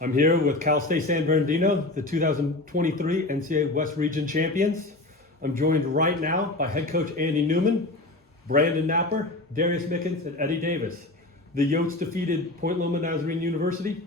I'm here with Cal State San Bernardino, the 2023 NCAA West Region champions. I'm joined right now by head coach Andy Newman, Brandon Napper, Darius Mickens, and Eddie Davis. The Yotes defeated Point Loma Nazarene University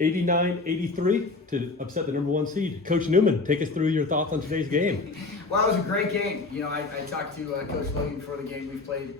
89-83 to upset the number 1 seed. Coach Newman, take us through your thoughts on today's game. Well, it was a great game. You know, I talked to Coach Logan before the game. We've played,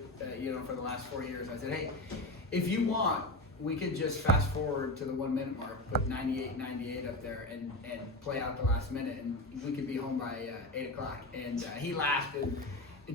for the last 4 years. I said, hey, if you want, we could just fast forward to the 1 minute mark, put 98 up there, and play out the last minute, and we could be home by 8 o'clock. And he laughed, and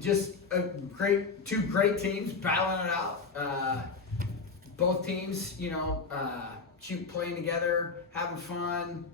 just two great teams battling it out. Both teams, playing together, having fun,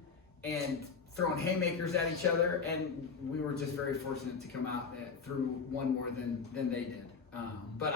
and throwing haymakers at each other, and we were just very fortunate to come out through one more than they did. But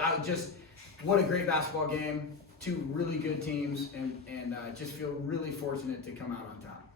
what a great basketball game. 2 really good teams, and just feel really fortunate to come out on top.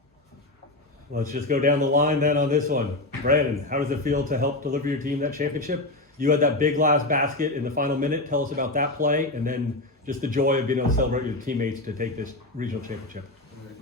Let's just go down the line then on this one. Brandon, how does it feel to help deliver your team that championship? You had that big last basket in the final minute. Tell us about that play, and then just the joy of being able to celebrate your teammates to take this regional championship.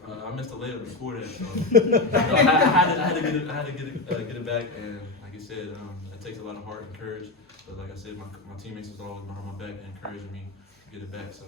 I missed the layup before that, so I had to get it back. And like you said, it takes a lot of heart and courage. But like I said, my teammates was always behind my back and encouraging me to get it back. So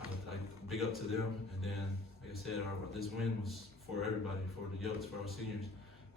I big up to them. And then, like I said, this win was for everybody, for the Yotes, for our seniors,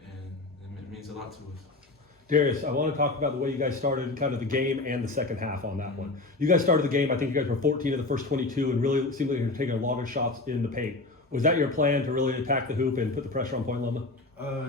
and it means a lot to us. Darius, I want to talk about the way you guys started kind of the game and the second half on that one. You guys started the game, I think you guys were 14 of the first 22, and really seemed like you were taking a lot of shots in the paint. Was that your plan to really attack the hoop and put the pressure on Point Loma?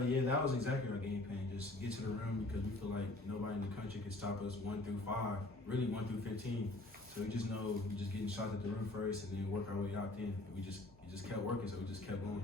Yeah, that was exactly our game plan. Just get to the rim because we feel like nobody in the country can stop us 1 through 5, really 1 through 15. So we just know we just getting shots at the rim first and then work our way out then. We just kept working, so we just kept going.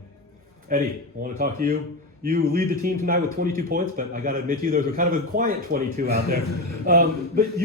Eddie, I want to talk to you. You lead the team tonight with 22 points, but I got to admit to you, those were kind of a quiet 22 out there. But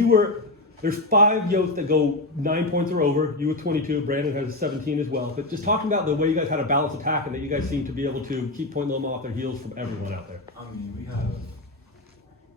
there's 5 Yotes that go 9 points or over. You with 22, Brandon has 17 as well. But just talking about the way you guys had a balanced attack and that you guys seem to be able to keep Point Loma off their heels from everyone out there. I mean, we have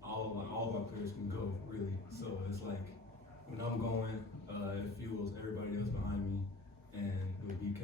all of our players can go, really. So it's like when I'm going, it fuels everybody else behind me, and with BK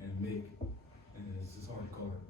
and Mick, and it's just hard to call it.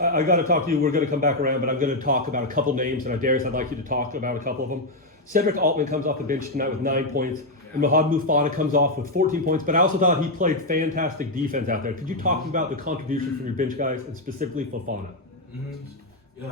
I got to talk to you. We're going to come back around, but I'm going to talk about a couple names. And Darius, I'd like you to talk about a couple of them. Cedric Altman comes off the bench tonight with 9 points, and Mahad Mufana comes off with 14 points. But I also thought he played fantastic defense out there. Could you talk about the contribution from your bench guys, and specifically Fofana? Yeah,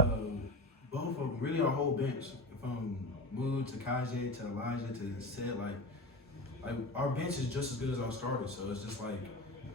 both of them, really our whole bench, from Mood to Kajay to Elijah to Seth, like our bench is just as good as our starters. So it's just like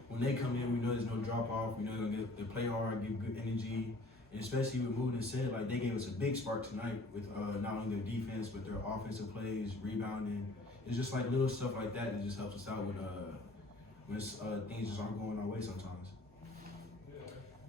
when they come in, we know there's no drop off. We know they play hard, give good energy. And especially with Mood and Sid, like they gave us a big spark tonight with not only their defense but their offensive plays, rebounding. It's just like little stuff like that just helps us out when things just aren't going our way sometimes.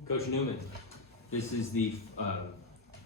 Coach Newman, this is the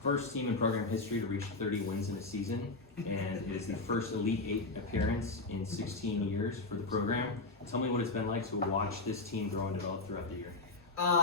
first team in program history to reach 30 wins in a season, and it is the first Elite 8 appearance in 16 years for the program. Tell me what it's been like to watch this team grow and develop throughout the year.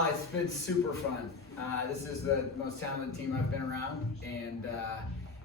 It's been super fun. This is the most talented team I've been around, and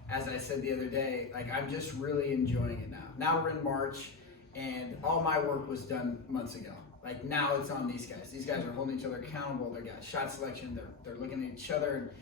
as I said the other day, like I'm just really enjoying it now. Now we're in March, and all my work was done months ago. Like now it's on these guys. These guys are holding each other accountable. They got shot selection. They're looking at each other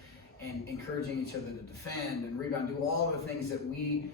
and encouraging each other to defend and rebound, do all the things that we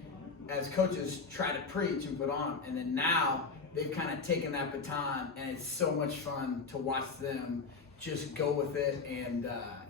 as coaches try to preach and put on them. And then now they've kind of taken that baton, and it's so much fun to watch them just go with it. And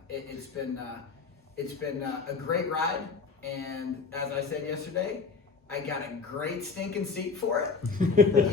it's been a great ride. And as I said yesterday, I got a great stinking seat for it.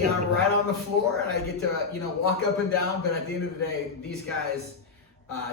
I'm right on the floor, and I get to walk up and down. But at the end of the day, these guys,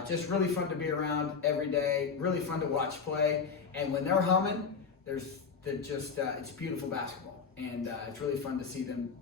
just really fun to be around every day. Really fun to watch play. And when they're humming, it's beautiful basketball, and it's really fun to see them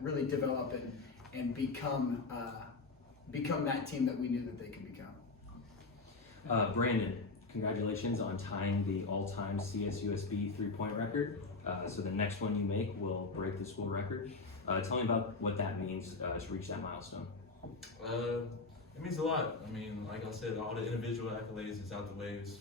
really develop and become that team that we knew that they could become. Brandon, congratulations on tying the all-time CSUSB 3-point record. So the next one you make will break the school record. Tell me about what that means to reach that milestone. It means a lot. I mean, like I said, all the individual accolades is out the way. It's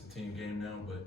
a team game now, but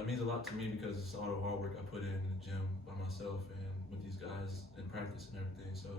it means a lot to me because it's all the hard work I put in the gym by myself and with these guys in practice and everything. So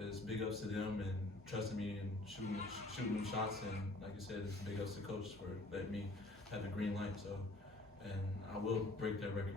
it's big ups to them and trusting me and shooting them shots. And like I said, it's big ups to coach for letting me have the green light. So, and I will break that record.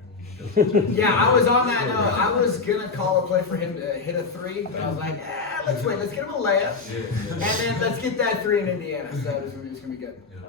Yeah, I was on that note. I was gonna call a play for him to hit a 3, but I was like, let's wait. Let's get him a layup, and then let's get that 3 in Indiana. So it's gonna be good. Yeah.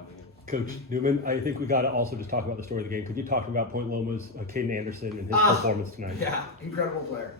Coach Newman, I think we got to also just talk about the story of the game. Could you talk about Point Loma's Caden Anderson and his performance tonight? Yeah, incredible player.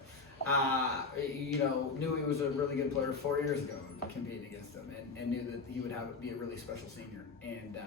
Knew he was a really good player 4 years ago, competing against him, and knew that he would be a really special senior. And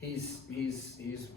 he's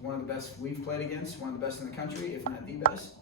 one of the best we've played against, one of the best in the country, if not the best.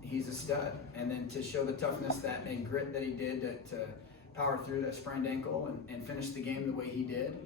He's a stud, and then to show the toughness and grit that he did to power through that sprained ankle and finish the game the way he did,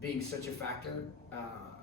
being such a factor,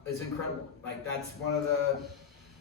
is incredible. Like, that's one of the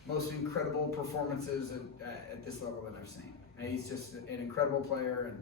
most incredible performances at this level that I've seen. And he's just an incredible player,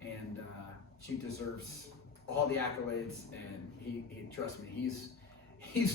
and she deserves all the accolades. And he trust me, he's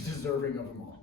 deserving of them all.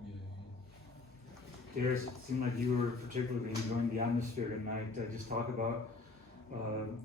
Darius, it seemed like you were particularly enjoying the atmosphere tonight. Just talk about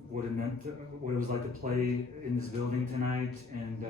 what it meant, what it was like to play in this building tonight. And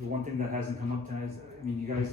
the one thing that hasn't come up tonight is, I mean, you guys,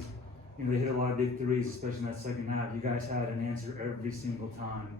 they hit a lot of big threes, especially in that second half. You guys had an answer every single time.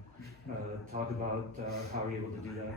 Talk about how you're able to do that.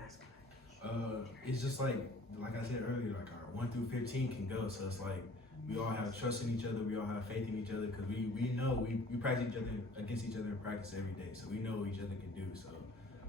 It's just like I said earlier, like our 1 through 15 can go. So it's like we all have trust in each other. We all have faith in each other because we know we practice each other against each other in practice every day. So we know what each other can do. So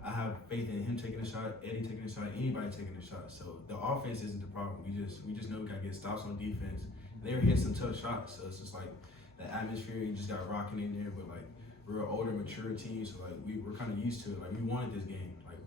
I have faith in him taking a shot, Eddie taking a shot, anybody taking a shot. So the offense isn't the problem. We just know we gotta get stops on defense. They were hitting some tough shots, so it's just like the atmosphere. You just got rocking in there, but like we're an older, mature team, so like we're kind of used to it. Like we wanted this game, like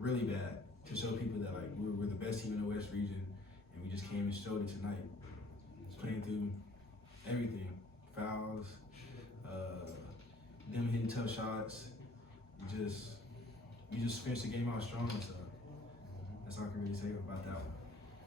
really bad, to show people that like we're the best team in the West region, and we just came and showed it tonight. Just playing through everything, fouls, them hitting tough shots. We just finished the game out strong, so that's all I can really say about that one.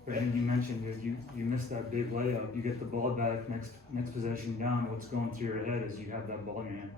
Brandon, you mentioned you missed that big layup. You get the ball back next possession down. What's going through your head as you have that ball in your hand?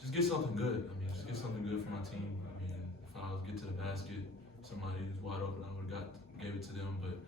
Just get something good. I mean, just get something good for my team. I mean, if I was get to the basket, somebody was wide open, I would have gave it to them. But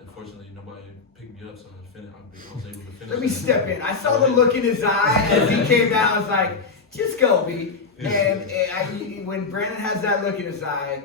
unfortunately, nobody picked me up, so I was able to finish. Let me step in. I saw the look in his eye as he came down. I was like, just go, B. And when Brandon has that look in his eye,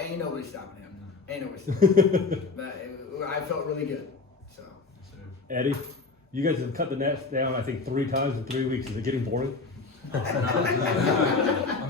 ain't nobody stopping him. Ain't nobody stopping him. But I felt really good. So. Eddie, you guys have cut the nets down, I think, 3 times in 3 weeks. Is it getting boring? I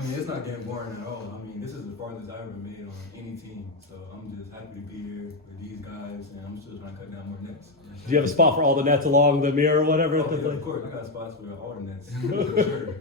mean, it's not getting boring at all. I mean, this is the farthest I've ever made on any team. So I'm just happy to be here with these guys, and I'm still trying to cut down more nets. Do you have a spot for all the nets along the mirror or whatever? Oh, yeah, of course, I got spots for all the nets. For sure.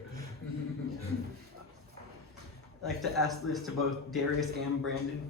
I'd like to ask this to both Darius and Brandon.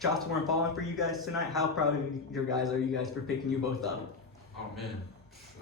Shots weren't falling for you guys tonight. How proud of your guys are you guys for picking you both up? Oh man,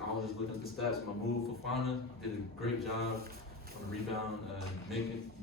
I was just looking at the stats. My move for Fana did a great job on the rebound.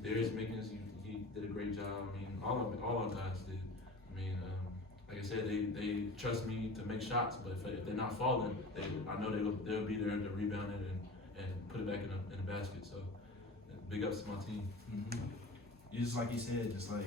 Darius Mickens, he did a great job. I mean, all our guys did. I mean, like I said, they trust me to make shots, but if they're not falling, I know they'll be there to rebound it and put it back in the basket. So big ups to my team. Mm-hmm. Just like he said, just like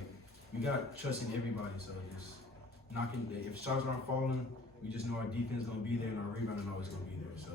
we got trust in everybody. So just knocking. If shots aren't falling, we just know our defense gonna be there and our rebounding always gonna be there. So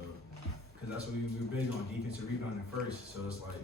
because that's what we're big on, defensive rebounding first. So it's like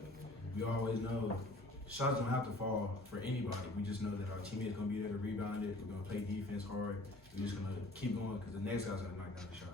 we always know shots don't have to fall for anybody. We just know that our teammates gonna be there to rebound it. We're gonna play defense hard. We're just gonna keep going because the next guy's gonna knock down the shot.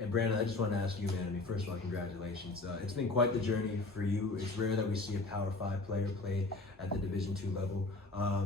And Brandon, I just want to ask you, man, I mean, first of all, congratulations. It's been quite the journey for you. It's rare that we see a Power 5 player play at the Division II level.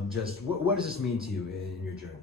Just what does this mean to you in your journey?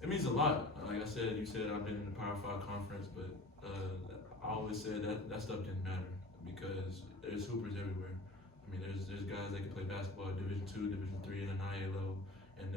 It means a lot. Like I said, you said I've been in the Power 5 conference, but I always said that stuff didn't matter because there's hoopers everywhere. I mean, there's guys that can play basketball at Division II, Division III, and an IA level, and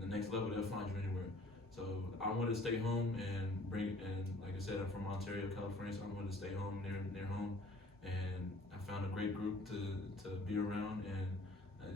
the next level they'll find you anywhere. So I wanted to stay home and like I said, I'm from Ontario, California, so I wanted to stay home near home, and I found a great group to be around, and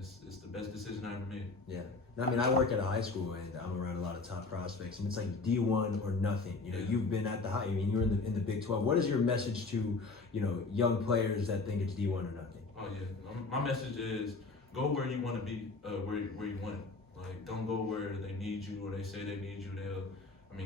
it's the best decision I ever made. Yeah, I mean, I work at a high school and I'm around a lot of top prospects, and it's like D1 or nothing. You know, you've been at the high. I mean, you're in the Big 12. What is your message to young players that think it's D1 or nothing? Oh yeah, my message is go where you want to be, where you want it. Like, don't go where they need you or they say they need you.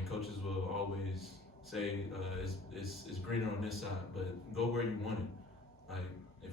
Coaches will always say it's greener on this side, but go where you want it. Like, if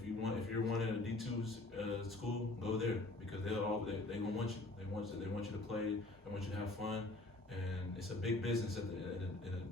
you're wanting a D2 school, go there, because they gonna want you. They want you to play. They want you to have fun, and it's a big business at a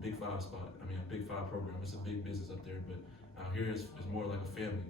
Big 5 spot. A Big 5 program. It's a big business up there, but out here it's more like a family,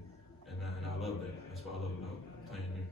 and I love that. That's what I love about playing here.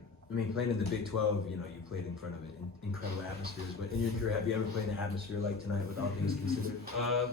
Playing in the Big 12, you played in front of incredible atmospheres. But in your career, have you ever played in an atmosphere like tonight, with all things considered?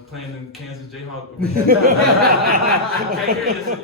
Playing in Kansas Jayhawk. You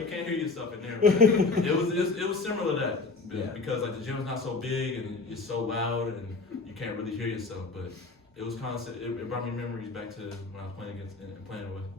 can't hear yourself in there. But it was similar to that, Yeah. because like the gym's not so big and it's so loud and you can't really hear yourself. But it was it brought me memories back to when I was playing in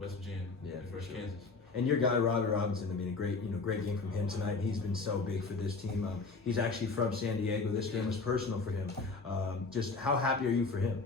West Virginia, versus Kansas. And your guy, Robbie Robinson, a great game from him tonight. He's been so big for this team. He's actually from San Diego. This game was personal for him. Just how happy are you for him?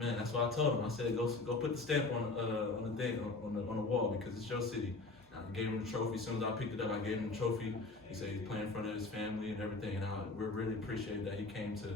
Man, that's what I told him. I said, go put the stamp on the thing, on the wall, because it's your city. I gave him the trophy. As soon as I picked it up, I gave him the trophy. He said he's playing in front of his family and everything, and we really appreciate that he came to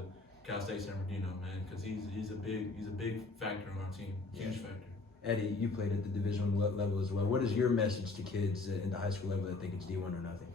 Cal State San Bernardino, man, because he's a big factor on our team, huge factor. Eddie, you played at the Division I level as well. What is your message to kids in the high school level that think it's D1 or nothing?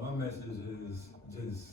My message is just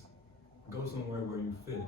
go somewhere where you fit,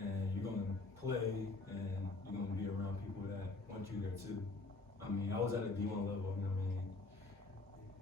and you're gonna play, and you're gonna be around people that want you there too. I was at a D1 level.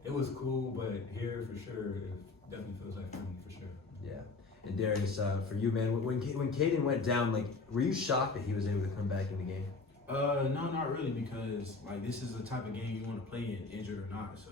It was cool, but here for sure, it definitely feels like family for sure. Yeah. And Darius, for you, man, when Caden went down, were you shocked that he was able to come back in the game? No, not really, because this is the type of game you want to play in, injured or not. So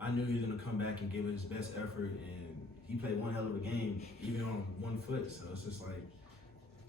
I knew he was gonna come back and give it his best effort, and he played one hell of a game, even on 1 foot. So it's just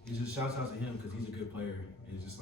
it's just shouts out to him, because he's a good player. It's just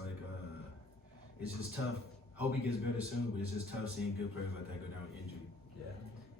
it's just tough. Hope he gets better soon, but it's just tough seeing good players like that go down injured.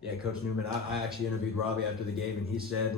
Yeah, Coach Newman, I actually interviewed Robbie after the game, and he said,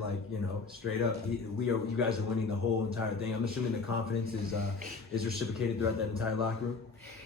straight up, you guys are winning the whole entire thing. I'm assuming the confidence is reciprocated throughout that entire locker room.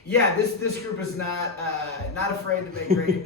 Yeah, this group is not afraid to make great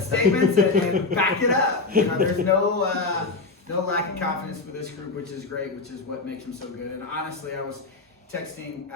statements and back it up. There's no lack of confidence with this group, which is great, which is what makes them so good. And honestly, I was texting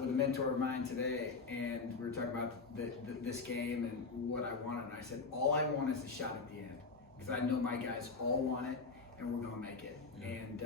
with a mentor of mine today, and we were talking about this game and what I wanted. And I said, all I want is a shot at the end, because I know my guys all want it, and we're going to make it. And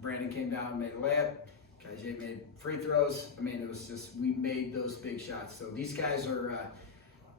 Brandon came down and made a layup. Kajay made free throws. It was just, we made those big shots. So these guys are,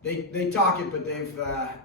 they talk it, but they've, they're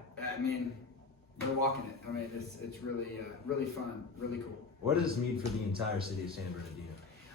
walking it. It's really fun, really cool. What does this mean for the entire city of San Bernardino?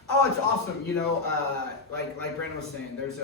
Oh, it's awesome. Like Brandon was saying, there's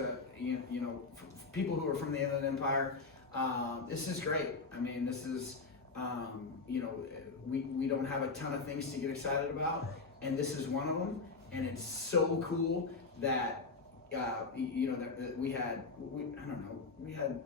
people who are from the Inland Empire. This is great. This is, we don't have a ton of things to get excited about, and this is one of them. And it's so cool that, that we had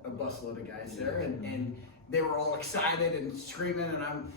a busload of guys there, and they were all excited and screaming, and I'm,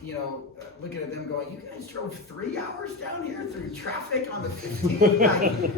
looking at them going, you guys drove 3 hours down here through traffic on the 15th?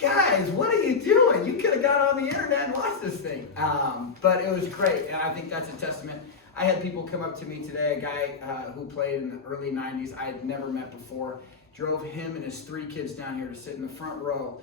Guys, what are you doing? You could have got on the internet and watched this thing. But it was great, and I think that's a testament. I had people come up to me today, a guy who played in the early 90s I had never met before, drove him and his 3 kids down here to sit in the front row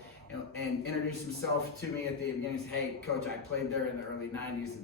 and introduced himself to me at the beginning. He said, hey, Coach, I played there in the early 90s,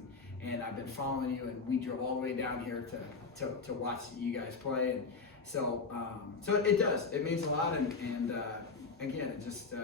and I've been following you, and we drove all the way down here to watch you guys play. And so it does. It means a lot, and again, it just,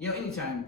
anytime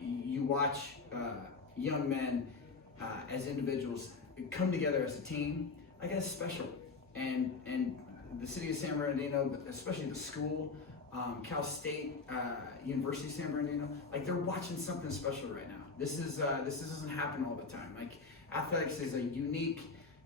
you watch young men as individuals come together as a team, it's special. And the city of San Bernardino, but especially the school, Cal State, University of San Bernardino, they're watching something special right now. This doesn't happen all the time. Athletics is a unique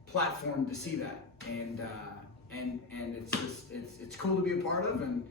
platform to see that, and it's cool to be a part of, and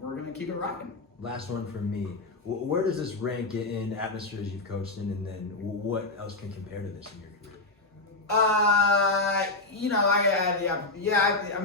we're gonna keep it rocking. Last one from me. Where does this rank in atmospheres you've coached in, and then what else can compare to this in your career?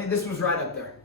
This was right up there.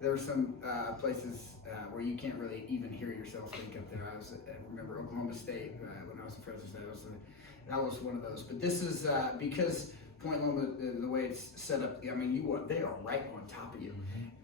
There were some places where you can't really even hear yourself think up there. I remember Oklahoma State when I was in Fresno State. That was one of those. But this is because Point Loma, the way it's set up, I mean, they are right on top of you.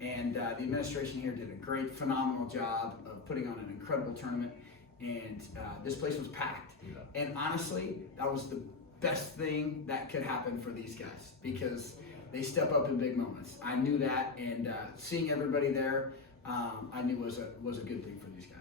And the administration here did a great, phenomenal job of putting on an incredible tournament. And this place was packed. And honestly, that was the best thing that could happen for these guys because they step up in big moments. I knew that, and seeing everybody there, I knew was a good thing for these guys.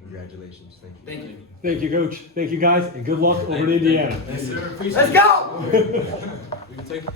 Congratulations. Thank you. Thank you. Thank you, Coach. Thank you, guys, and good luck over in Indiana. Yes, sir. Appreciate Let's it. go! We can take